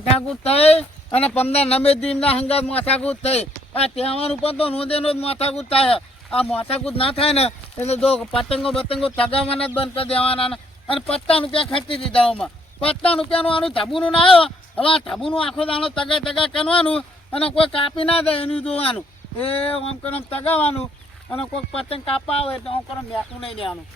માથાકૂટ થઈ અને 15 નમે દીમના હંગાત માથાકૂટ થઈ. આ તહેવાર ઉપર તો નોંધેનો જ માથાકૂટ થાય. આ માથાકૂટ ના થાય ને એટલે જો પતંગો ચગાવવાના જ બંધ કરી દેવાના અને 50 રૂપિયા ખર્ચી દીધા આમાં. 50 રૂપિયાનું આનું ઢબુનું ના આવ્યો. હવે આ ઢબુનું આખો દાણો તગા કરવાનું અને કોઈ કાપી ના દે એનું જોવાનું. એ આમ કરો તગાવવાનું અને કોઈ પતંગ કાપવા આવે તો આમ કરો મેકું નહીં લેવાનું.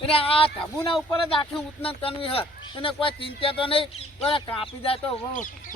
એટલે આ ઢબુના ઉપર જ આખી ઉતનન કરવી હોય એને કોઈ ચિંતા તો નહીં. કોઈ કાપી જાય તો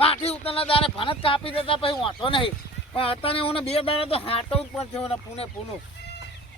આખી ઉતનના દાડે ભણ જ કાપી દેતા પછી વાંધો નહીં. પણ અત્યારે હું 2 દાડા તો હાટવું જ પડશે મને પૂનું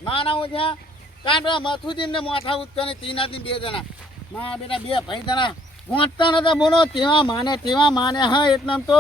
ના ના હું જ્યાં કારણ પેલા મથુજીને માથા ઉતરે તીનાથી 2 જણા ના બેટા 2 ભાઈ જણા વાંચતા નતા બોલો તેવા માને હા એટલામ તો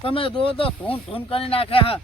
તમે જો તો ધૂન કરી નાખે હા.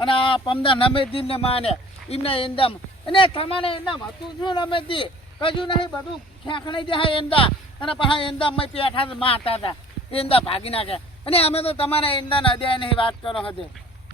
અને આ 15 નમેદીને માને એમને એંદામ અને તમારે એંદામ હતું શું નમેદી કજું નહીં બધું ખેંખણી દે હા એંદા અને પાછા એંદામાં પેઠા મારતા હતા એંદા ભાગી નાખે. અને અમે તો તમારા એંદા ના દે નહીં વાત કરો હશે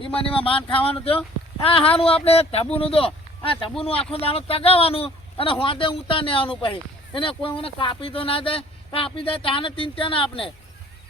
એમાં માન ખાવાનું થયો. આ સારું આપણે ઢબુનું દો આ ઢબુનું આખો દાણો તગાવવાનું અને હોંધે ઉતાર લેવાનું પછી એને કોઈ મને કાપી તો ના દે કાપી જાય તાને ચિંતા ના આપણે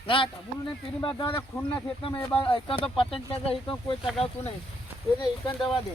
ના ઢબુને પીરી બાદ ખૂન ના ખેતરમાં એ બાદ એક તો પતંગ ચગાવે એ તો કોઈ ચગાવતું નહીં એને એકન દવા દે.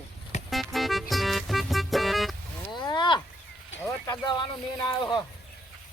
હવે ચગાવવાનો મેન આવ્યો હો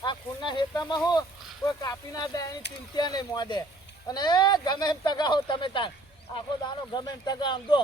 આ ખૂનના ખેતરમાં હું કોઈ કાપી ના દે એની ચિંતા નહીં મોદે. અને ગમે એમ તગાવો તમે તાર આખો દાણો ગમે એમ તગાવ દો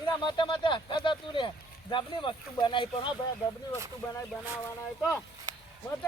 એના મતે થતું રે જબની વસ્તુ બનાવી પણ હા ભાઈ જબની વસ્તુ બનાવવાના તો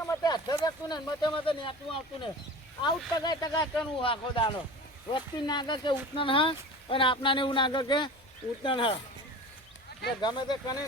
મતે થતું ને મતે નેતું આવતું ને આવું ટકા કરવું આખો દાણો વસ્તી ના આગળ કે ઉતનન હા અને આપણાને એવું ના આગળ કે ઉતનન હા ગમે તે કરે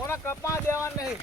ઓને કપા દેવાનું નહીં.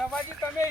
રવાજી તમે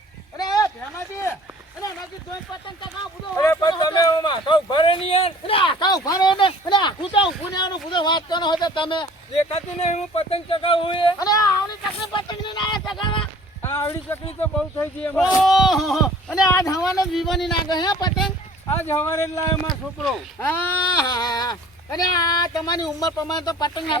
અરે ભેમાજી અરે નજી જોઈ પતંગ ચગાવ બધો અરે પણ તમે ઓમાં તો ભરે નહીં યાર. અરે આખા ભરે ને અરે આખું તો ઉભુનેવાનું બધો વાત કરો હતો તમે દેખાતું નહીં હું પતંગ ચગાવું એ. અરે આવડી ચકલી પતંગ ની ના ચગાવા આ આવડી ચકલી તો બહુ થઈ ગઈ ઓહો અને આજ હવાનો જીવની ના ગયો હે પતંગ આજ હવારે જ લાવ્યો મારો છોકરો. હા અરે આ તમારી ઉંમર પ્રમાણે તો પતંગ ના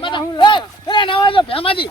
બધા અરે નવાજો ભેમાજી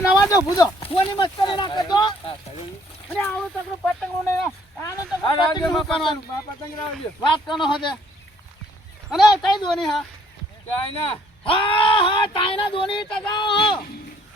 નવાજો ભૂજો કોની મસ્કરી ના કરતો. અરે આવું તો પતંગ ને આનો તો પતંગ કરવાનું પતંગ લાવજો વાત કરનો હશે. અરે કઈ દોની હા ચાઇના હા તાઈના દોની તગાઓ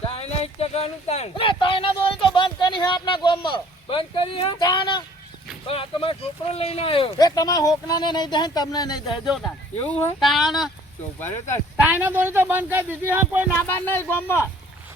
ચાઇના એક ચગાનું તાણ અરે તાઈના દોની તો બંધ કરી હે આપના ગામમાં બંધ કરી હા. તાના પણ આ તમારો છોકરો લઈને આવ્યો એ તમારા હોકનાને નહીં દે તમને નહીં દે જો તાન એવું હોય તાના તો ભરે તાર તાઈના દોની તો બંધ કરી દીધી હા કોઈ ના બાર નહીં ગામમાં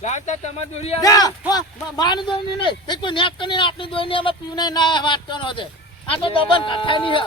લાવતા તમાર દોરી જા આવે બાર દોની નહીં તે કોઈ નેક કરીને આપની દોની અમે પીવને ના વાત કરો છે. આ તો દબન કથાની હે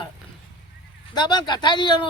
દબન કથાની એનો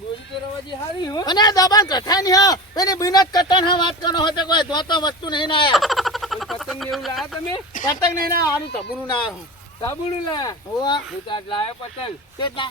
દોરી તો રવાજી હારી હો. અને દબન કથાની હે એની બિનત કતન હે વાત કરો હતે કોઈ ધોતો વસ્તુ નહીં ના આયા પતંગ એવું લાયા તમે પતંગ નહીં ના આનું તબુનું ના હું સાબુનું લાયા હોવા હું તો આજ લાયો પતંગ કેટલા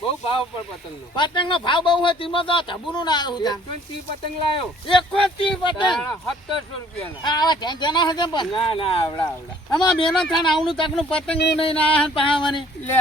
બહુ ભાવ પર પતંગનો પતંગનો ભાવ બહુ હોય તેમાં તો તબુનું ના હું 130 પતંગ લાયો 130 પતંગ 1700 રૂપિયાના. આવા ધ્યાન ધ્યાન હશે પણ ના આવડા આમાં બેનો થાન આવનું તકનું પતંગનું નહીં ના આયા પહાવાની લે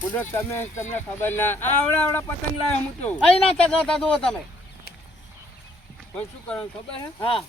પુડો તમને ખબર ના આવડા પતંગ લાયો હું તો અહીં ના તગાવતા દો તમે પણ શું કરવાનું ખબર હે હા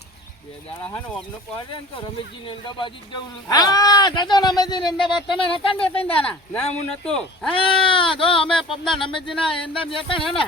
2 દાડા હે ને અમને પડે ને તો રમેશજી ને અમદાવાદ જવું હા જતો નમેજી ને અમદાવાદ તમે નતા ને 2-3 દાના ના હું નતો. હા જો અમે પબના નમેજી ના એંદામ જતા હે ને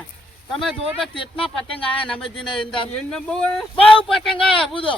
તમે જો તો કેટલા પતંગ આયા નમેજી ના એંદામ એને બહુ હે બહુ પતંગ આયા બુધો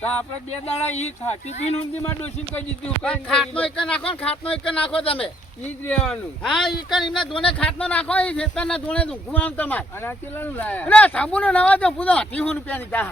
તો આપણે 2 દાડા ઈ ખાતી પીન ઊંધીમાં ડોસીને કહી દીધું કઈ ખાટનો એક નાખો ને ખાટનો એક નાખો તમે ઈ જ રહેવાનું. હા ઈ કન એમના ધોને ખાટનો નાખો ઈ ખેતરના ધોને ઊંઘું આમ તમાર અને આ કેટલાનું લાયા એટલે સાબુનો નવા જો બુધો 80 રૂપિયાની તા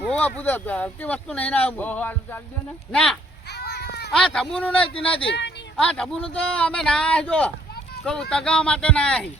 હોવા બુધો હલકી વસ્તુ નહીં ના બહુ સારું ચાલજો ને. ના આ તબુનું નહીં તીનાથી આ તબુનું તો અમે ના જો કહું તગાવા માટે ના આવી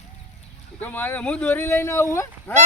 તો મારે હું દોરી લઈને આવું હે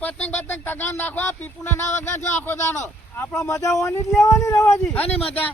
પતંગ તગાવ નાખો પીપુના ના વગાડજો આખો દાનો આપડે મજા હોવાની જ લેવાની રવાજી. આની મજા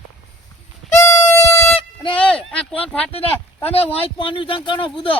અને આ કોણ ફાટી દે તમે વાંચ પાણી જંકનો બુધો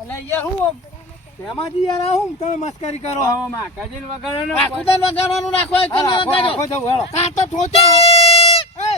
એટલે યાર હું ભેમાજી યાર આવું તમે મસ્કરી કરો. આવો માં કજીન વગાડો ને આખું દાન વગાડવાનું નાખો એક કના વગાડો કાં તો ઠોચા એ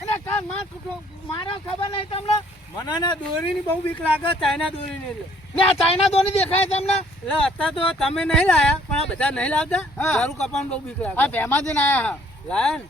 અને કાં મારો ખબર નહીં તમને મને ને દોરીની બહુ બીક લાગે ચાઇના દોરીની એટલે ને આ ચાઇના દોરી દેખાય તમને અત્યારે તો તમે નહીં લાયા પણ આ બધા નહીં લાવતા હા. મારું કપાણ બહુ બીક લાગે આ ભેમાજી ના આયા લાયા ને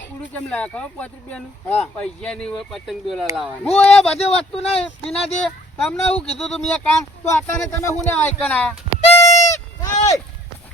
પૂરું કેમ લાયા ખબર 5 રૂપિયાનું હા પૈસા ની હોય પતંગ દોરા લાવવાના હું એ બધી વસ્તુ નહીં પીનાજી તમને હું કીધું તું મેં કાન તો અત્યારે તમે હું ને આઈકન આયા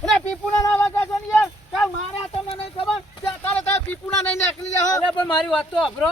અરે પીપુના ના વાગા છો ને યાર કાલ મારા તમને નહીં ખબર કે અત્યારે તમે પીપુના નહીં નીકળી જાઓ અરે પણ મારી વાત તો સાંભળો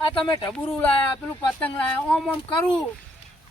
આ તમે ઢબુરું લાયા પેલું પતંગ લાયા ઓમ ઓમ કરું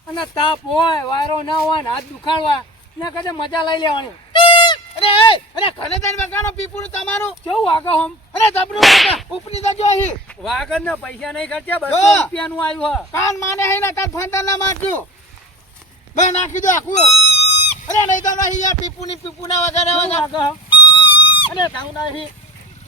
અને તાપ હોય વાયરો ના હોય ને હાથ દુખાડવા ને કદે મજા લઈ લેવાની અરે ઘરે જઈને વગાડો પીપુનું તમારું કેવું વાગે હોમ અરે જબરું વાગે ઉપની જજો અહીં વાગર ને પૈસા નહીં ખર્ચ્યા જો. 200 રૂપિયાનું આવ્યું હે કાન માને હે ને તાર ફંદર ના મારજો બે નાખી દો આખું અરે નહીં તો નહીં યાર પીપુના વગાડે કેવું વગાડ વાગે હે? અરે જાઉં નહીં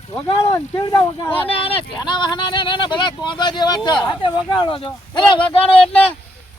વગાડો ને કેવી રીતે વગાડો અમે આને તેના વાહના ને બધા તોંદા જેવા છે હા તે વગાડો છો અરે વગાડો એટલે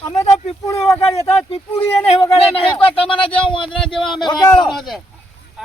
અમે તો પીપુડી વગાડીએ તો પીપુડી એ નહીં અરે નહીં વગાડે કોઈ તમારા જેવા વાંદરા જેવા અમે વગાડો. વાંદરા છે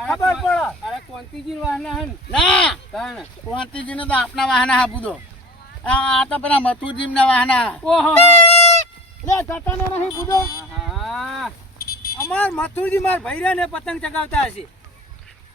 ખબર પડે અરે કોંતીજી વાહના હે ને ના તાણે કોંતીજીને તો આપના વાહના આપું દો આ તો પેલા મથુજીના વાહના ઓહો લે કાકાને નહીં પૂછો હા અમાર મથુરજી માર ભૈરા ને પતંગ ચગાવતા હશે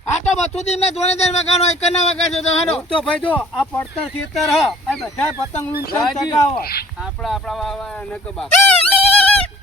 આ તો મથુજીને જોડે જઈને વગાડો એક ના વગાડજો તો હેડો તો ભાઈ જો આ પડતર ખેતર હ આ બધા પતંગ લૂંટતા ચગાવો આપણા વાવા ન કબા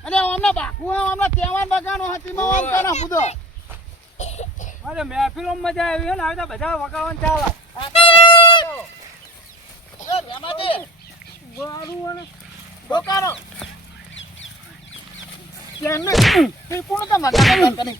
અને અમને બાકુ અમને તહેવાર વગાડો હતી માં ઓમ કરો પૂછો અરે મહેફિલો મજા આવી હે ને હવે તો બધા વગાડવાનું ચાલે એ રેમાજી વારું અને બોકારો કેનું પીપુનું તો વગાડ કરી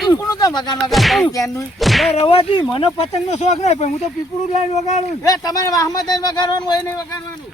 પીપુનું તો વગાડ કરી કેનું એ રવાજી મને પતંગનો શોખ નહીં પણ હું તો પીપળું લાઈન વગાડું એ તમારે વાહમાં જઈને વગાડવાનું હોય નહીં વગાડવાનું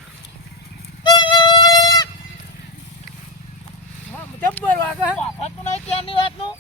જબ્બર વાગે હે. વાપરતું નહીં ત્યાંની વાતનું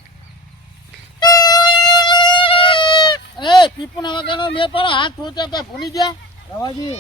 એ પીપુના વગાડવાનું મેં પણ હાથ ઠોચ્યા તો ભૂલી ગયા રવાજી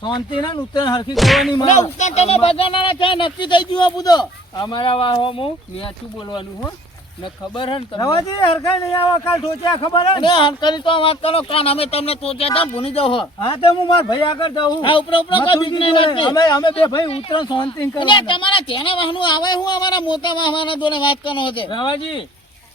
શાંતિ ના ઉત્તરાયણ હરખી કરવાની મને ઉત્તર તમે બગાડનારા છે નક્કી થઈ ગયું આ બધો અમારા વાહો હું ન્યાચું બોલવાનું હો ને ખબર હે ને રવાજી હરખા નહીં આવા કાલ ઠોચ્યા ખબર હે અને હંકરી તો વાત કરો કાન અમે તમને તોચ્યા હતા ભૂલી જાઓ હો હા તો હું માર ભાઈ આગળ જાઉં આ ઉપરો ઉપરો કોઈ બીક નહીં લાગતી અમે બે ભાઈ ઉત્તરાયણ શાંતિ એટલે તમારા તેના વાહનું આવે હું અમારા મોટા વાહવાના જોડે વાત કરવાનો હતો રવાજી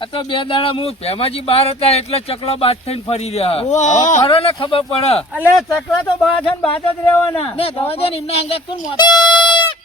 આ તો 2 દાડા હું ભેમાજી બહાર હતા એટલે ચકલો બાદ થઈને ફરી રહ્યા ઓહો. હવે ખરો ને ખબર પડે અલે ચકલા તો બાદ છે ને બાદ જ રહેવાના ને ગવાજન એમના અંગત કોણ મોટા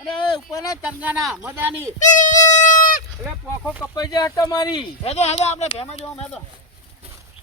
અરે ઉપરના તરગાના મજાની એટલે પોખો કપાઈ જાય તમારી હેદો હેદો આપણે ભેમાં જોવા મેદો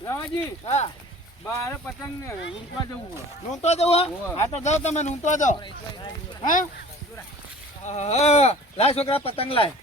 રવાજી હા બહાર પતંગ ને રૂંટવા જવું હોય નૂંટો જવું હા હા તો જાઓ તમે નૂંટો જાઓ હા લાય છોકરા પતંગ લાય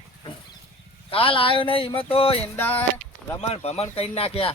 કાલ આવ્યો નહીં એમાં તો ઈંડા રમણ ભમણ કઈ નાખ્યા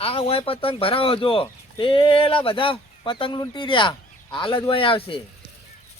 આ હોય પતંગ ભરાવો જો પેલા બધા પતંગ લૂંટી રહ્યા હાલ જ હોય આવશે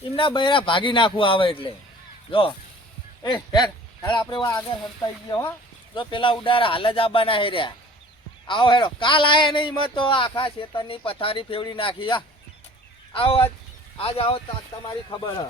એમના બૈરા ભાગી નાખવું આવે એટલે જો એ હેડ હેડ આપણે આગળ હંતાઈ ગયો હો જો પેલા ઉડારા હાલ જ આવવાના હે રહ્યા આવો હેડો કાલ આયા નહીં એમાં તો આખા ખેતરની પથારી ફેવડી નાખી આવો આજ આવો તમારી ખબર હ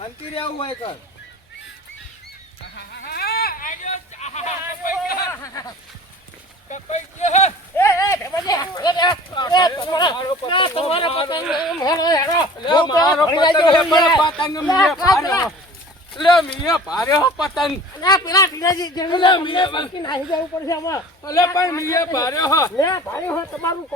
હંતી રહેવું હોય કર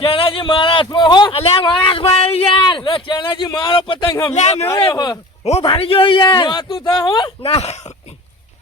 ચેનાજી મારા હાથમાં હો અલ્યા મારા હાથમાં યાર લે ચેનાજી મારો પતંગ હમ હું ભારી ગયો યાર માતું થા હો ના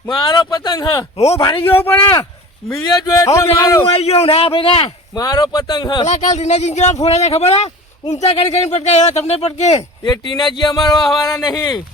મારો પતંગ હ હું ભારી ગયો પણ મીએ જો એટલે મારો આવી ગયો ના ભાઈ ના મારો પતંગ હ પેલા કાલ દિનાજી કેવા ફોડા ને ખબર હે ઊંચા કરી પટકાય તમને પટકે એ ટીનાજી અમારો આવવાના નહીં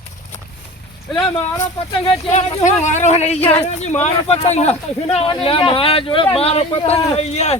એટલે મારો પતંગ હે ચેનાજી હો મારો લઈ ગયા ચેનાજી મારો પતંગ હ એટલે મારા જોડે મારો પતંગ લઈ ગયા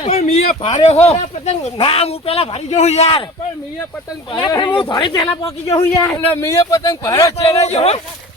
પણ મીએ ભારે હો પતંગ ના હું પેલા ભારી ગયો યાર પણ મીએ પતંગ ભારે હું ભારી પેલા પોકી ગયો યાર એટલે મીએ પતંગ ભારે ચેનાજી હો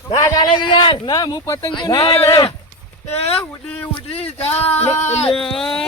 ના ચાલે યાર ના હું પતંગ તો ના, નહીં ના. એ ઉડી ઉડી જા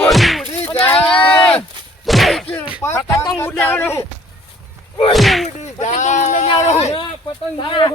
ઉડી ઉડી જા પતંગ ઉડાવવાનો ઉડી જા પતંગ જા.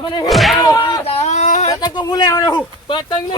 પતંગ તો હું લેવાનો છું. પતંગ ને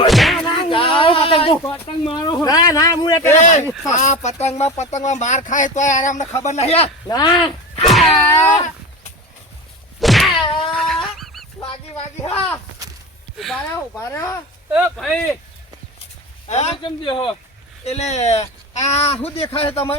પતંગ મારો છું. ના ના હું એ, આ પતંગમાં માર ખાય તોય આને અમને ખબર નહીં આ. ના વાગી હા ઉભા રહ્યો એ ભાઈ હા? તમે કેમ દેહો એટલે આ શું દેખાય તમને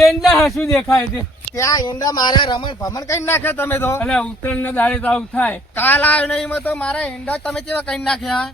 એંડા હસું દેખાય છે ત્યાં ઈંડા મારા રમણ ભમણ કઈ નાખ્યા તમે તો એટલે ઉત્તરાયણ ના દાડે તો આવું થાય કાલ આવ્યો નહીં એમાં તો મારા ઈંડા તમે કેવા કઈ નાખ્યા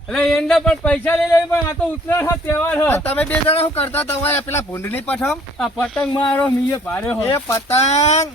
એટલે એંડા પણ પૈસા લઈ લે પણ આ તો ઉત્તરાયણ હા તહેવાર હ તમે બે જણા શું કરતા તમારે પેલા ભૂંડની પઠમ આ પતંગ મારો મીએ ભારે હો એ પતંગ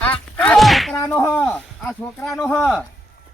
આ છોકરાનો હ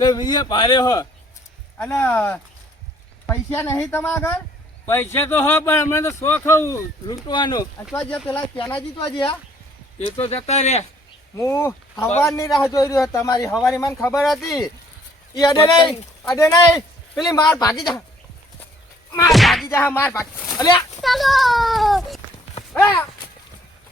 તે મીએ ભારે હો અને પૈસા નહીં તમારા આગળ પૈસા તો હ પણ હમણાં તો શોખ હું લૂંટવાનો અથવા જે પેલા પેલાજી તો જ્યાં એ તો જતા રે હું હવાની રાહ જોઈ રહ્યો તમારી હવાની મને ખબર હતી એ અડે નહીં પેલી માર ભાગી જા માર ભાગી અલ્યા ચાલો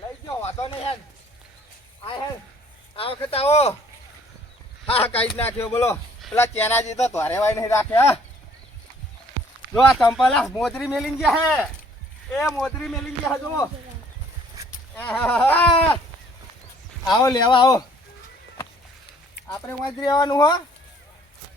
લઈ ગયો વાતો નહીં હેન આ વખત આવો હા કઈ જ નાખ્યો બોલો પેલા ચેનાજી તો તોરેવાય નહીં રાખે હા જો આ ચંપલ મોજરી મેલીન ગયા હે એ મોજરી મેલીન ગયા જો આહા. આવો લેવા આવો આપણે મોજરી આવવાનું હો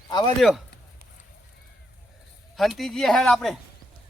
આવવા દો હંતીજી હેડ આપણે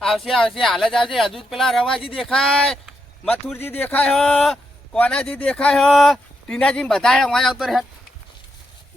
આવશે હાલ જ આવશે હજુ પેલા રવાજી દેખાય મથુરજી દેખાય હ કોનાજી દેખાય હ ટીનાજી બધા વાય આવતો રહે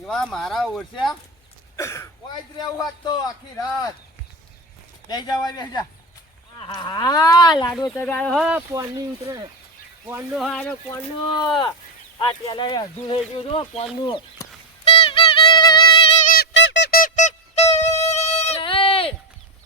એવા મારા ઓછ્યા વાય જ રહેવું આજ તો આખી રાત બેસી જા હા લાડુ ચગાડો હો પોનની ઉતરે પોનનો હારો પોનનો આ પેલા અડધું થઈ ગયું તો પોનનું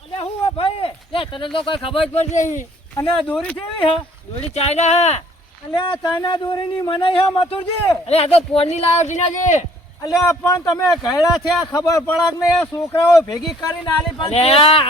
અલે હું ભાઈ લે તને તો કોઈ ખબર જ પડશે નહીં અને દોરી કેવી હે દોરી ચાઇના હે અલે ચાઇના દોરીની મનાઈ હે મથુરજી અરે આ તો પોનની લાવ્યો જીનાજી અલે પણ તમે ઘેડા છે ખબર પડાક ને છોકરાઓ ભેગી કરીને આલી પણ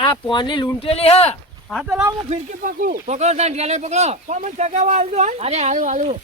આ પોનની લૂંટેલી હે હા તો લાવ હું ફિરકી પકડું પકડો તાન ગેલે પકડો પણ મને ચગાવા આવજો અરે હાલું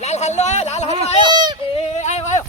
લાલ હલ્લો આયો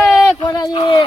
એ કોનાજી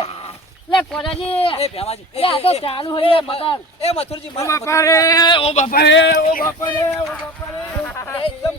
લે કોનાજી એ ભેમાજી એ આ તો ચાલુ હે પતંગ એ મથુરજી બાપા રે ઓ બાપા રે કેમ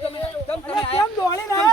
દોડી ના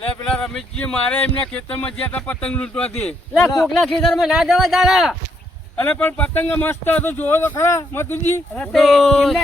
લે પેલા રમેશજી મારે એમના ખેતરમાં જ્યાં તા પતંગ લૂંટવાથી લે કોકના ખેતરમાં ના જવા દાડા અરે પણ પતંગ મસ્ત હતો જોવો તો ખરા મથુરજી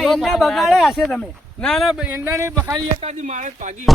એમના બગાડે હશે તમે ના એંડા નહીં બખાડી એકાદી મારે જ ભાગી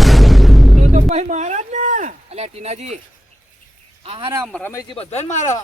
તો પછી મારા જ ને અલ્યા ટીનાજી આહારા રમેશજી બધા જ મારા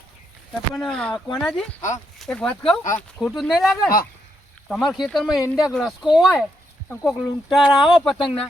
પણ કોનાજી હા એક વાત કહું હા. ખોટું જ નહીં લાગે હા. તમારા ખેતરમાં એંડા લસકો હોય અને કોઈક લૂંટાર આવો પતંગના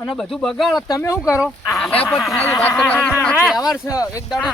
અને બધું બગાડો તમે શું કરો અલ્યા પણ ટીનાજી વાત કરવાની તહેવાર છે એક દાડો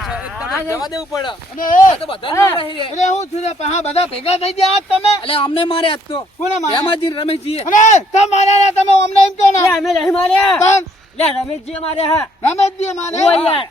જવા દેવું પડે અને આ તો બધા મારા હે એટલે હું છું ને હા બધા ભેગા થઈ ગયા આજ તમે અલ્યા અમને મારે આજ તો કોને માર્યા? ભેમાજી રમેશજી અને તમે માર્યા તમે અમને એમ કહો ને અમે નહીં માર્યા તન લે રમેશજી માર્યા હા રમેશજી ઓ માર્યા યાર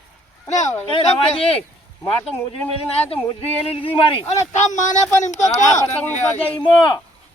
અને એ રવાજી માર તો મોજરી મેલીને આયા તો મોજરી એલી લીધી મારી અને તમ માને પણ એમ તો કહો પતંગ ઉપર જઈ ઈમો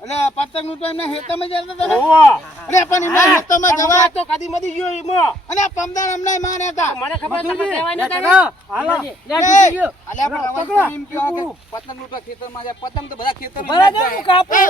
એટલે પતંગ નું તો એમને હેતમાં જ હતા તમે ઓવો અરે પણ એમના હેતમાં જવા તો કદી મદી ગયો ઈમો અને પમદાર અમને માર્યા હતા મને ખબર તમે મથુરજી, કહેવાની લે તમે ટકા. હાલો લે એ, ડૂબી ગયો અલ્યા પણ પકડો. રમેશજી એમ કહો કે પતંગ લૂંટવા ખેતરમાં જાય પતંગ તો બધા ખેતરમાં બરાબર જાય. હું કાપું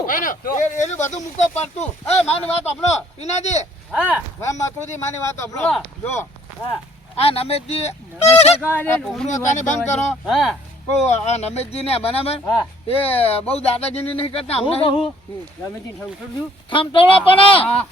એનું બધું મૂકો પડતું એ માની વાત આપણો પીનાજી હા ભાઈ મકરુજી માની વાત આપણો હા. જો હા આ નમેશજી આ ભૂખનું હતાને બંધ કરો હા તો આ નમેશજી ને બરાબર હા એ બહુ દાદાગીરી નહીં કરતા હું અમને કહું રમેશજી સમજું ખમટોળો પણ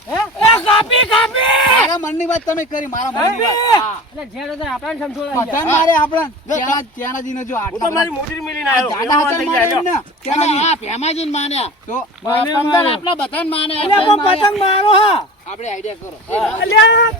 હે એ કાપી મારા મનની વાત તમે કરી મારા મનની વાત એટલે જેનો તો આપણને સમજોડા બધા મારે આપણા ત્યાંનાજીનો જો હું તો મારી મોટી મેલીને આવ્યો દાદા હતા મારે એમને ત્યાંનાજી આ ભેમાજીને માન્યા તો મને પમદાર માર્યા. આપણા બધાને માન્યા એટલે પણ પતંગ મારો હા આપણે આઈડિયા કરો અલ્યા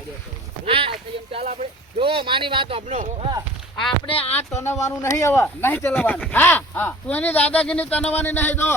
જો માની વાત આપણો હા આપણે આ તનવાનું નહીં હવે નહીં ચલાવવાનું હા હા. તું એની દાદાગીરી તનવાની નહીં તો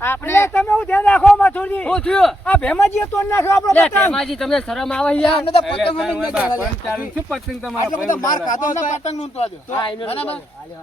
આપણે એટલે તમે હું ધ્યાન રાખો મથુરજી શું થયું આ ભેમાજીએ તોડ નાખ્યો આપણો પતંગ ભેમાજી તમને શરમ આવે યાર અમને તો પતંગ અમે નહીં ચાલુ ચલાવવાની. છે પતંગ આટલો બધો માર ખાધો અમને હતો. પતંગ લૂંટવા દો હા, એનો બરાબર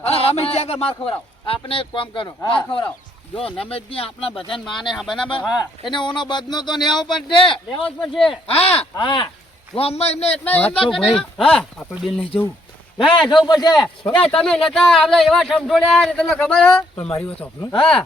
અને રમેશજી આગળ માર ખવડાવો આપણે એક કામ કરો માર ખવડાવો જો નમેશજી આપણા બધાને માને હા બરાબર હા. એને ઓનો બદનો તો લેવો પડશે લેવો જ પડશે હા હા ગામમાં એમને એટલા એમ ના કરે હા આપણે બેન નહીં જવું ના જવું પડશે એ તમે નતા આપણે એવા સમજોડ્યા ને તમને ખબર હે પણ મારી વાત આપણું હા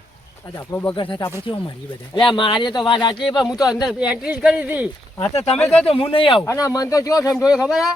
આજ આપણો બગાડ થાય તો આપણે કેવો મારીએ બધા એટલે મારી તો વાત સાચી પણ હું તો અંદર એન્ટ્રી જ કરી હતી હા તો તમે કહો તો હું નહીં આવું અને મન તો કેવો સમજોડ્યો ખબર હે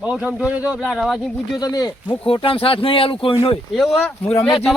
બહુ સમજોડ્યો તો પેલા રવાજી પૂછ્યો તમે હું ખોટામાં સાથ નહીં આલું કોઈ નો એવું હે હું રમેશજી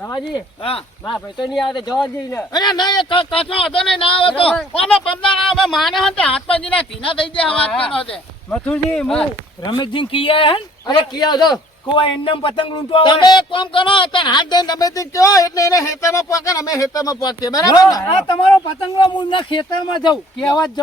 રવાજી હા ના ભાઈ તો નહીં આવે તો જવા જ દઈ ને અરે નહીં કશો હતો નહીં ના આવે તો અમે પમદાર અમે માને હન તે હાથ પગીના ઢીના થઈ ગયા વાત કરનો છે મથુરજી હું રમેશજી કી આયા હે અરે કિયા દો કોઈ એમનેમ પતંગ લૂંટવા તમે આવે એક કામ કરો અત્યારે હાથ દઈને તમે થી કયો એટલે એને હેતરમાં પકડ અમે હેતરમાં પકડીએ બરાબર જો, ને? આ તમારો પતંગલો હું એમના ખેતરમાં જાઉં કેવા જ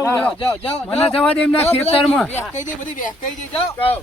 જાઉં મને જવા દે એમના ખેતરમાં કહું.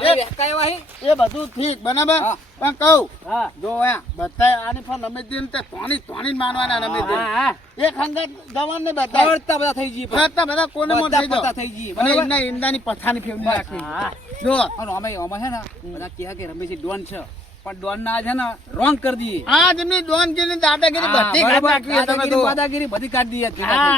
એ બધું ઠીક બરાબર પણ કહું હા જો બધા આની પણ રમેશજી ને તોણી માનવાના રમેશજી હા હા એક હંગાત જવાન ને બધા બધા થઈ જઈએ ફરતા બધા કોને મોટ થઈ જાઓ. થઈ જઈએ અને એમના ઈંડાની પથાની ફેવડી રાખી હા જો અમે છે ને બધા કહે કે રમેશજી ડોન છે પણ ડોન ના છે ને રોંગ કરી દઈએ આ જેમની ડોનગીરી દાદાગીરી બધી કાઢી નાખી તમે તો. દાદાગીરી બધી કાઢી દઈએ હા,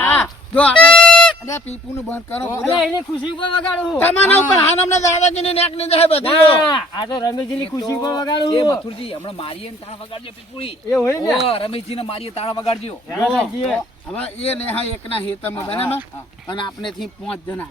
હા. જો આપણે પીપુનું બંધ કરો અરે બધું. એની ખુશી પર વગાડું તમારા ઉપર હાનમને દાદાગીરી નાખની જાય બધું ના આ તો રમેશજીની ખુશી પર વગાડું એ મથુરજી હમણાં મારીએ ને તાળ વગાડજો પીપુડી એ હોય ને રમેશજી ને મારીએ તાળ વગાડજો રાધાજી. હવે એ ને હા એકના હેતમાં બરાબર હા. અને આપણે થી 5 જણા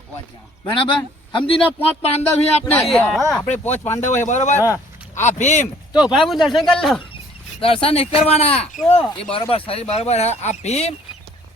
બરાબર સમજીને 5 પાંડવ હી આપણે હા. આપણે પોચ પાંડવો છે બરોબર હા. આ ભીમ તો ભાઈ હું દર્શન કરી લઉં દર્શન નહીં કરવાના તો એ બરોબર શરીર બરોબર હે. આ ભીમ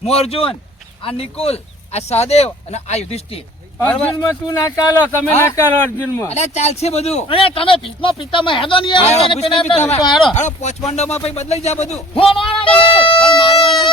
હું અર્જુન આ નિકુલ આ સહદેવ અને આ યુધિષ્ઠિર અર્જુનમાં તું ના ચાલો તમે હા. ના ચાલો અર્જુનમાં અરે ચાલશે બધું અરે તમે ભીતમાં પિતામાં હેદો નહીં આવે હા, એને ગુસ્સે પેલા પીતામાં. તો હારો હાલો, પોચ પાંડવમાં પછી બદલાઈ જાય બધું ફોન વાળા નહીં. પણ મારવાના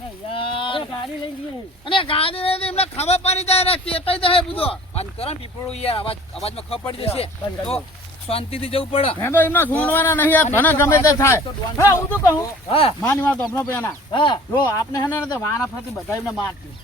ને યાર અરે ગાડી લઈ જઈએ અને ગાડી ને એમને ખબર પડી જાય ને ચેતાઈ જાય બધું બંધ કરો ને પીપળું યાર અવાજમાં ખબર પડી જશે બંધ કરી તો દો. શાંતિથી જવું પડે મેં તો એમના સુણવાના નહીં આ ઘણા ગમે તે થાય તો ડોન હા હું તો કહું હા માની વાત હમણાં પેલા હા જો આપણે હે ને તો વાના ફરતી બધા એમને મારતી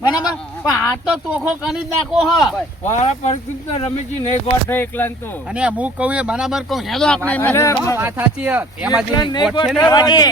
બરાબર પણ હાથ તો ચોખ્ખો કરી જ નાખો હા વાળા પરથી તો રમેશજી નહીં ગોઠે એકલા તો અને હું કહું એ બરાબર કહું હેદો આપણે એમને અરે, સુણવા. વાત સાચી હે. એમાં જે નહીં ગોઠ છે ને, ગોઠે.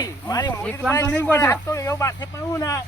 એકલા તો નહીં ગોઠે. તો એવું બાથે પડવું ના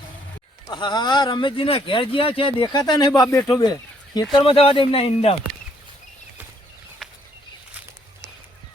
હા રમેશજી ના ઘેર જ્યાં છે દેખાતા નહીં બાપ બેઠો બે ખેતરમાં જવા દે એમના ઈંડા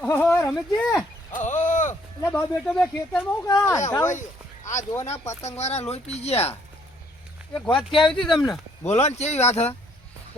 ઓહો રમેશજી એટલે બાપ બેઠો બે ખેતરમાં હું કા આ જો ના પતંગ વાળા લોહી પી ગયા એ ગોત કે આવી હતી તમને બોલો ને કેવી વાત હે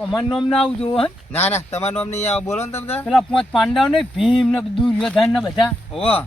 મન નામ ના આવું જોવો હે ના ના તમારું નામ નહીં આવે બોલો ને તમે તાર. પેલા પાંચ પાંડવ ને ભીમ ને દુર્યોધન ને બધા હોવે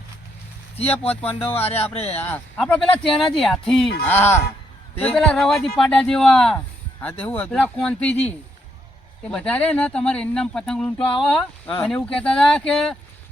ચિયા પોચ પાંડવો અરે આપણે હા આપડે પેલા ચેનાજી હાથી હા તો પેલા રવાજી પાડા જેવા હા તે શું હતું પેલા કોંતીજી એ બધા રે ને તમારે એમનામ પતંગ લૂંટો આવો હા. અને એવું કહેતા હતા કે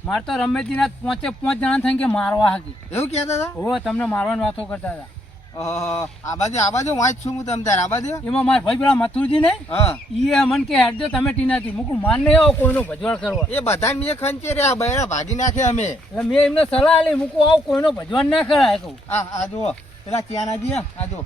મારે તો રમેશજી ના 5 જણા થઈને કે મારવા હાકી એવું કહેતા હતા ઓ તમને મારવાની વાતો કરતા હતા ઓહો આ બાજુ વાંચ છું હું તમ તાર આ બાજુ એમાં મારા ભાઈ પેલા મથુરજી ને હા ઈ મન કે હેડજો તમે ટીનાથી મૂકું માન નહીં આવો કોઈનો ભજવાડ કરવા એ બધા મેં ખંચે રહ્યા બૈરા ભાગી નાખે અમે એટલે મેં એમને સલાહ આલી મૂકું આવો કોઈનો ભજવાડ ના કરાય કહું આ જુઓ પેલા ક્યાંના જી આ જો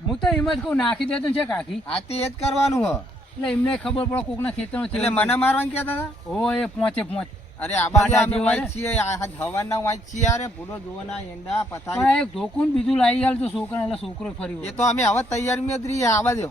હું તો એમ જ કહું નાખી દેતો છે કાકી આ તે એ જ કરવાનું હો એટલે એમને ખબર પડે કોકના ખેતરમાં છે એટલે મને મારવાનું કહેતા હતા ઓ એ 5 અરે આ બાજુ બાડા અમે જેવા વાંચ ને? છીએ આ હવાના વાંચ છીએ અરે ભૂલો જોવાના એંડા પણ પથારી એક ધોકું ને બીજું લાવી હાલ તો છોકરા એટલે છોકરો ફરી એ વળે. તો અમે હવે તૈયારીમાં જ રહીએ આવા દો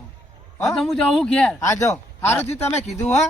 હા તો હું જાઉં ઘેર હા જો સારું થયું તમે કીધું હા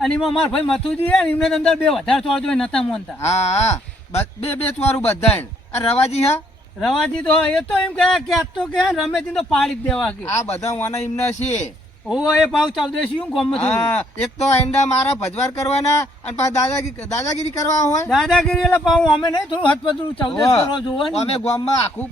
અને એમાં મારા ભાઈ મથુજી હે ને એમને તો અંદર 2 વધારે ચોર જોઈ નતા મોનતા હા હા બે ચોરું બધા આ રવાજી હા રવાજી તો એ તો એમ કહે કે આ તો કે રમેશજી તો પાડી જ દેવા કે આ બધા વાના એમના છે ઓ એ પાવ ચૌદેશી હું ગમે હા એક તો એંડા મારા ભજવાર કરવાના અને પાછા દાદાગીરી કરવા હોય દાદાગીરી એટલે પાવ અમે નહીં થોડું હથપતરું ચૌદેશ હોવે. કરો જોવો અમે ને ગામમાં આખું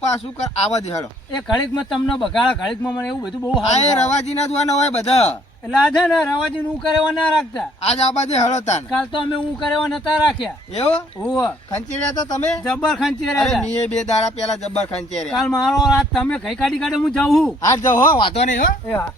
પાછું કર આવા દે હેડો એ ઘડીકમાં તમને બગાડા ઘડીકમાં મને એવું બધું બહુ આ એ સારું રવાજી ના જોવાના હોય બધા એટલે આ છે ને રવાજી નું કરેવા ના રાખતા આજ આવા દે હેડો તાન કાલ તો અમે હું કરેવા નતા રાખ્યા એવું ઓવે ખંચી રહ્યા હતા તમે જબ્બર ખંચી અરે રહ્યા મીએ 2 દાડા પેલા જબ્બર ખંચી રહ્યા કાલ મારો રાત તમે કઈ કાઢી કાઢે હું જાઉં હા જાઓ હો વાંધો નહીં હો એ હા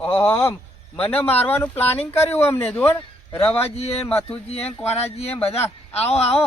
ઓહો મને મારવાનું પ્લાનિંગ કર્યું અમને જોડ રવાજી મથુજી કોનાજી બધા આવો આવો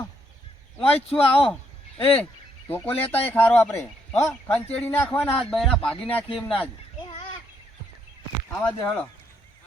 હું છું આવો એ ધોકો લેતા એ ખારો આપણે હો ખંચેડી નાખવાના હાથ બૈરા ભાગી નાખી એમના જ આવા દે હળો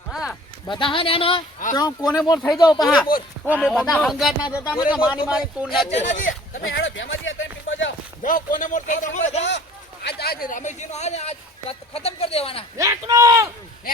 હા બધા હે ને એનો તો કોને મોર થઈ જાવ પા મોર. ઓ મે બધા હંગાત ના જતા ને કે મારી મારી તોડ ના દે તમે હેડો ભેમાજી તમે પીપા જાઓ જાઓ કોને મોર થઈ જાવ બધા આજ રમેશજી નો આજ ખતમ કરી દેવાના નેકરો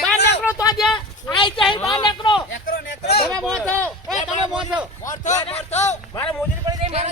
બાર નેકરો તો આજે આઈ જાય બાર નેકરો નેકરો નેકરો તમે મોથો એ તમે મોથો મોરતો મોરતો મારે મોજરી પડી જાય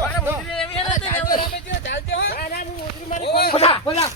મારે મોજરી લેવી હે ને રમેશજી ને ચાલજો હો મારે મોજરી મારી ઓય, બધા. બોલા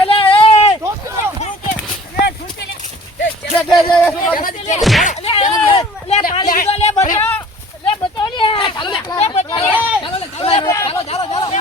અલે એ ઠોકો લે ઠોકે લે દે દે દે લે પાલી દીધો લે બચો લે બચો લે લે બચો લે ચાલો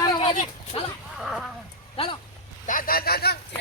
રમેશજી ચાલો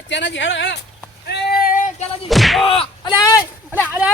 ચાનાજી હેડો હેડો એ ચાનાજી અલે અલે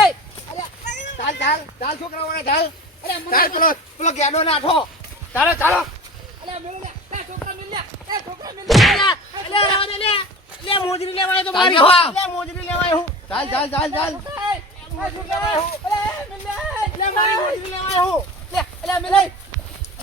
ચાલ ચાલ ચાલ છોકરાઓ ચાલ અરે મને ચાલ પેલો ગેડો નાઠો ચાલો ચાલો અલે મેલ લે એ છોકરા મેલ લે એ છોકરા મેલ લે રાવ દે લે મોજરી લેવાય તો ચાલ મારી જવા. લે મોજરી લેવાય હું ચાલ ચાલ ચાલ ચાલ મોજરી લેવાય હું લે મારી મોજરી લેવાય હું અલે મેલ લે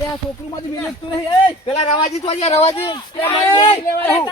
આ છોકરીમાંથી મેલ તું નહીં એ પેલા રવાજી તો અહીંયા રવાજી લે મારી મોજરી લેવાય હું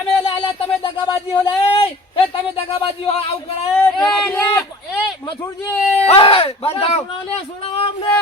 તમે દગાબાજી હો લે એ તમે દગાબાજી હો આવું કરે એ મથુરજી ઓય, બંધાવ. સુણાવો અમને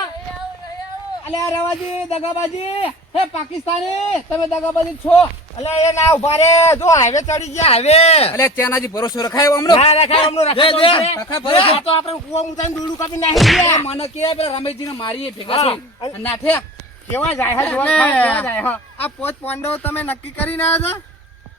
અલે આ રવાજી દગાબાજી હે પાકિસ્તાની તમે દગાબાજી છો અલે એ ના ઉભા રે જો હાઈવે ચડી ગયા હાઈવે અલે ત્યાંનાજી ભરોસો રખાયો હમણો ના રખાય અમને દે, દે. રખાય ભરોસો આ તો આપણે કુવા મુતાઈને દોરડું કાપી નાખી એ ગયા મને કે પેલા રમેશજીને મારીએ ભેગા હા. થઈ નાઠે કેવા જાય હે જોવા એટલે કેવા જાય હે આ પોચ પાંડવો તમે નક્કી કરીને આવ્યા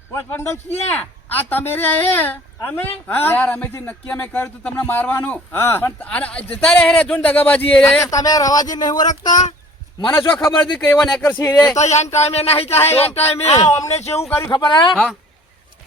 પોત પંડો છીએ હતા આ તમે રે એ અમે હા યાર રમેશજી નક્કી અમે કર્યું તું તમને મારવાનું હા. પણ અરે જતા રહે રે જોન દગાબાજી એ રે આ તો તમે રવાજી નહીં ઓળખતા મને શું ખબર હતી કે એવા નેકર છે રે એ તો યાન ટાઈમે નહીં ચાહે યાન ટાઈમે આ અમને છે એવું કર્યું ખબર હે હા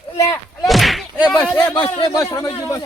લે એ બસ રમેશજી બસ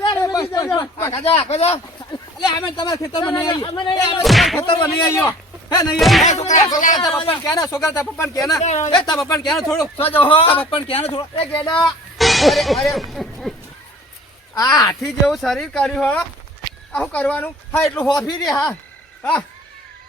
કાકા કાકા અલે અમે તમારા ખેતરમાં નહીં અમે આવી નહીં એ અમે તમારા ખેતરમાં નહીં આવ્યો હે નહીં આવી છોકરા પપ્પાને કહેના છોકરા તા પપ્પાને કહેના એ તા પપ્પાને કહેના થોડો સોજો હો તા પપ્પાને કહેના થોડો એ ગેડા અરે અરે આ હાથી જેવું શરીર કર્યું હો આવું કરવાનું હા એટલું હોફી રે હા હા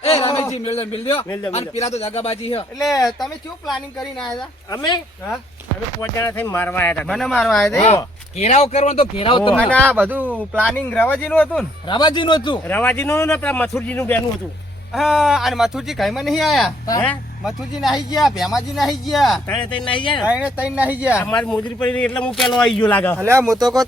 એ રમેશજી મિલ દો મિલ દો, મિલ અને દો. પેલા તો દગાબાજી છે એટલે તમે શું પ્લાનિંગ કરીને આવ્યા અમે હતા હા અમે 5 જણા થઈને મારવા આવ્યા હતા મને મારવા આવ્યા હો. ઘેરાવ કરવાનો તો ઘેરાવ હતા તમે અને આ બધું પ્લાનિંગ રવાજીનું હતું ને રાવાજી નું હતું રવાજીનું ને પેલા મથુરજીનું બેનું હતું હા અને મથુરજી કઈમાં નહીં આયા હે મથુરજી નાહી ગયા ભેમાજી નાહી ગયા તને તઈ નહીં જાય ને ત્રણે ત્રણ નાહી ગયા અમારી મોજરી પડી રહી એટલે હું પેલો આવી ગયો લાગે અલે હું તો કહું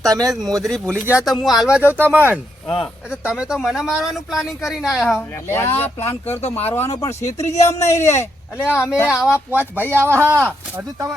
તમે મોદરી ભૂલી ગયા તો હું હાલવા જાઉં તમન હા એટલે તમે તો મને મારવાનું પ્લાનિંગ કરીને આયા હો એટલે આ પ્લાન કર તો મારવાનો પણ છેતરી જાય આમ નહીં રે એટલે અમે આવા પોચ ભાઈ આવા હા હજુ તમે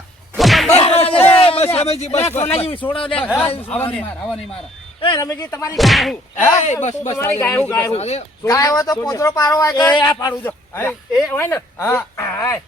બસ રમેશજી બસ કોનાજી છોડો લે આવા નહીં માર એ રમેશજી તમારી ગાય હું એ બસ તમારી ગાય હું ગાય હું ગાય હોય તો પોતરો પારો હોય એ કે આ પાડું જો હા. એ હોય ને હા. હા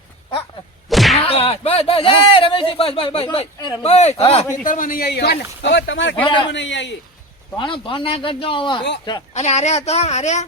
બસ એ રમેશજી બસ એ રમેશ. બસ તમારા હા. ખેતરમાં નહીં આવી હવે તમારા ખેતરમાં નહીં આવી ભણો ભણ ના કરજો હવે તો અને આરે હતા આરે આ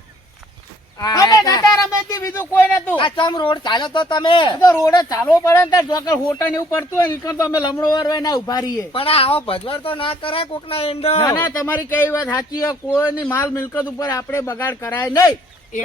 અમે નતા રમેશજી બીજું કોઈ નતું આ ચમ રોડ ચાલો તો તમે તો રોડે ચાલવો પડે ને જોકર હોટલ એવું પડતું હોય નીકળ તો અમે લમડો વારવાય ના ઉભા રહીએ પણ આવો ભજવડ તો ના કરાય કોક ના એંડો ના ના તમારી કઈ વાત સાચી હોય કોઈની માલ મિલકત ઉપર આપણે બગાડ કરાય નહીં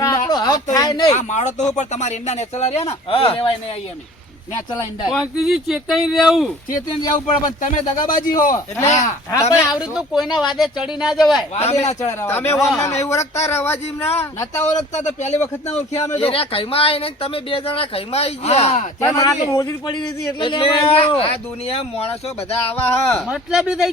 આપણો હક થાય આ નહીં માળો તો પણ તમારા ઈંડા નેચલા રહ્યા ને હા. એ લેવાય નહીં આવી અમે નેચલા ઈંડા શાંતિજી ચેતાઈ રહેવું ચેતન જવું પડે પણ તમે દગાબાજી હો એટલે હા. હા પણ આવડી તો કોઈના વાદે ચડી ના જવાય વાદે ના ચડાવવા. તમે ઓમને નહીં ઓળખતા રવાજી ના નતા ઓળખતા તો પહેલી વખત ના ઓળખ્યા અમે તો એરા કઈમાં આવીને તમે બે જણા કઈમાં આવી હા, ગયા પણ આ તો ત્યાંનાજી. મોજરી પડી રહી હતી એટલે એટલે લેવા આવ્યો. આ દુનિયા માણસો બધા આવા હ મતલબી થઈ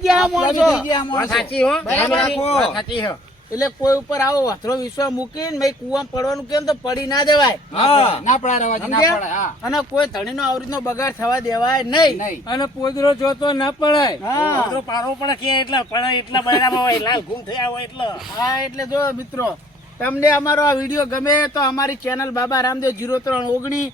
ગયા મતલબી થઈ ગયા આ માણસો. સાચી હો બરાબર રાખો. સાચી હો એટલે કોઈ ઉપર આવો વથરો વિશ્વાસ મૂકીને ભાઈ કુવામાં પડવાનું કેમ તો પડી ના દેવાય ના પડાય, ના પડાય રવાજી, ના સમજ્યા? પડાય, હા. અને કોઈ ધણીનો આવરીનો બગાડ થવા દેવાય નહીં નહીં. અને પોદરો જોતો ના પડાય હા. પોદરો પાડવો પડે કે એટલે પડે એટલા બૈરામાં હોય લાલ ગુમ થયા હોય એટલે હા એટલે જો મિત્રો તમને અમારો આ વિડીયો ગમે તો અમારી ચેનલ બાબા રામદેવ 0319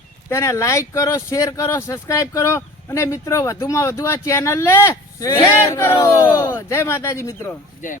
તેને લાઈક કરો, શેર કરો, સબસ્ક્રાઇબ કરો અને મિત્રો વધુમાં વધુ આ ચેનલ ને શેર કરો. જય માતાજી મિત્રો. જય